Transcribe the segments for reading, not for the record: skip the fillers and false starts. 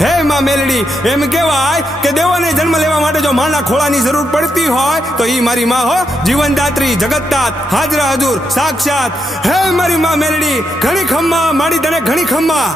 હે માં મેલડી, એમ કહેવાય કે દેવોને જન્મ લેવા માટે જો માના ખોળાની જરૂર પડતી હોય તો ઈ મારી માં હો, જીવનદાત્રી, જગતદાત, હાજરા હજુર, સાક્ષાત. હે મારી માં મેલડી, ઘણી ખમ્મા માડી તને ઘણી ખમ્મા.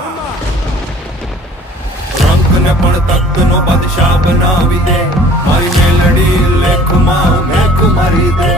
રંકને પણ તખ્તનો બાદશાહ બનાવી દે, મારી મેલડી લેખમાં મેખ મારી દે.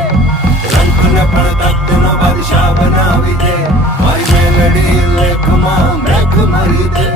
રંકને પણ તખ્તનો બાદશાહ બનાવી દે, મારી મેલડી લેખમાં મેખ મારી દે.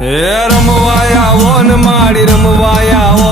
હે રમવાયા ઓ ને માડી રમવાયા ઓ,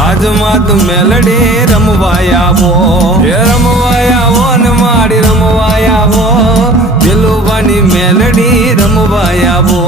આજ માં તું મેલડી રમવાયા ઓ. હે રમવાયા ઓ ને માડી રમવાયા ઓ, દિલુબાની મેલડી રમવાયા ઓ.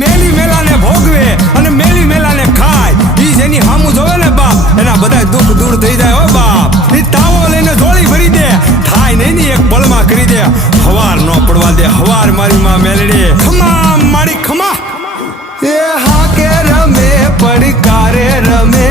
મેલી મેલાને ભોગવે અને મેલી મેલાને ખાય, ઈ જેની હામું જોવે ને બાપ, એના બધા દુઃખ દૂર થઈ જાય હો બાપ. ઈ તાવો લઈને ઝોળી ભરી દે, થાય નહીં ની એક પળમાં કરી દે. હવાર નો પડવા દે હવાર મારી માં મેલડી. ખમા મારી ખમા. એ હા કે રમે પડકારે રમે,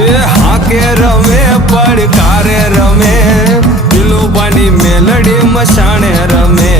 એ હા કે રમે પડકારે રમે, દિલુબાની મેલડી મસાણે રમે.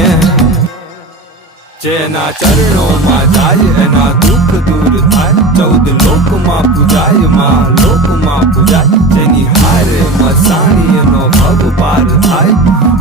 જેના ચરણોમાં જાય એના દુઃખ દૂર થાય, 14 લોકમાં પૂજાય માં લોકમાં પૂજાય. જેની હારે મસાણી એનો ભગ પાર થાય,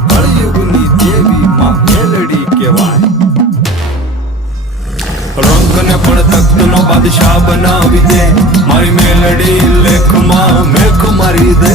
કળયુગની દેવી માં મેલડી કહેવાય. રંકને પણ તખ્તનો બાદશાહ બનાવી દે, મારી મેલડી લેખમાં મેખ મારી દે.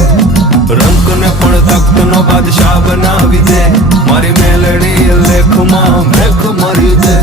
રંકને પણ તખ્તનો બાદશાહ બનાવી દે, મારી મેલડી લેખમાં મેખ મારી દે.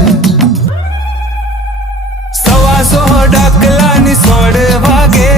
125 ડાકલાની 16 વાગે,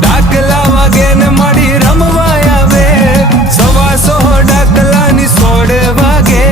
ડાકલા વાગે ને માડી રમવા આવે. 125 ડાકલાની 16 વાગે,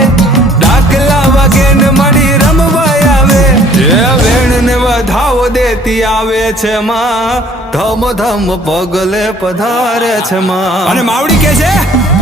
ડાકલા વાગે ને માડી રમવા આવે. એ વેણ ને વધાવો દેતી આવે છે માં, ધમ ધમ પગલે પધારે છે માં. અને માવડી કે છે,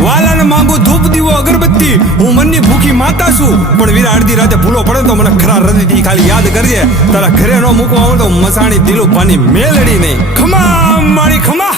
વાલાને માંગુ ધૂપ દીવો અગરબત્તી, હું મનની ભૂખી માતા છું, પણ વીરા અડધી રાતે ભૂલો પડે તો મને ખરા હૃદયથી ખાલી યાદ કરજે. તારા ઘરે નો મૂકવા આવે તો મસાણી દિલુબાની મેલડી નહીં. ખમા મારી ખમા.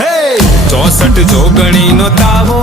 હે 64 જોગણી નો તાવો,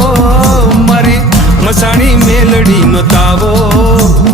મારી મસાણી મેલડી નો તાવો,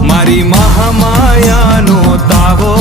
મારી મહામાયા નો તાવો,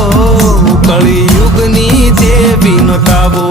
કળિયુગની દેવી નો તાવો.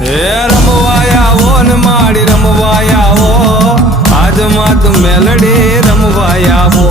હે રમવાયા ઓ ને માડી રમવાયા ઓ, આજ માં તું મેલડી રમવાયા ઓ.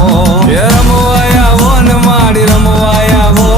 હે રમવાયા ઓ ને માડી રમવાયા ઓ,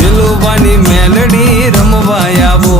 દિલુબાની મેલડી રમવાયા ઓ.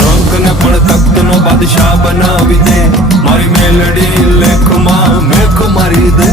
રંકને પણ તખ્તનો બાદશાહ બનાવી દે, મારી મેલડી લેખમાં મેખ મારી દે.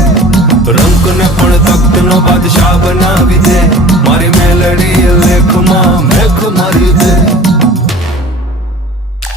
રંકને પણ તખ્તનો બાદશાહ બનાવી દે, મારી મેલડી લેખમાં મેખ મારી દે.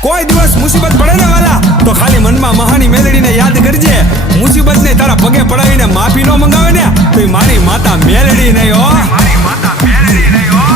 કોઈ દિવસ મુસીબત પડે ને વાલા તો ખાલી મનમાં મહાની મેલડીને યાદ કરજે. મુસીબત ને તારા પગે પડાવીને માફી નો મંગાવે ને તો ઈ મારી માતા મેલડી નહીં હો. મારી માતા મેલડી નહીં હો.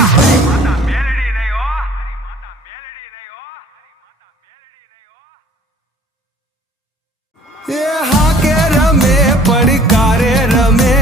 એ હા કે રમે પડકારે રમે,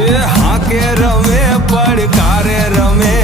એ હા કે રમે પડકારે રમે,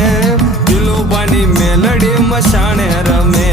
દિલુબાની મેલડી મસાણે રમે.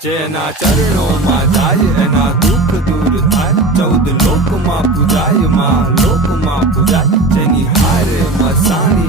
જેના ચરણોમાં જાય એના દુઃખ દૂર થાય, 14 લોકમાં પૂજાય માં લોકમાં પૂજાય. જેની હારે મસાણી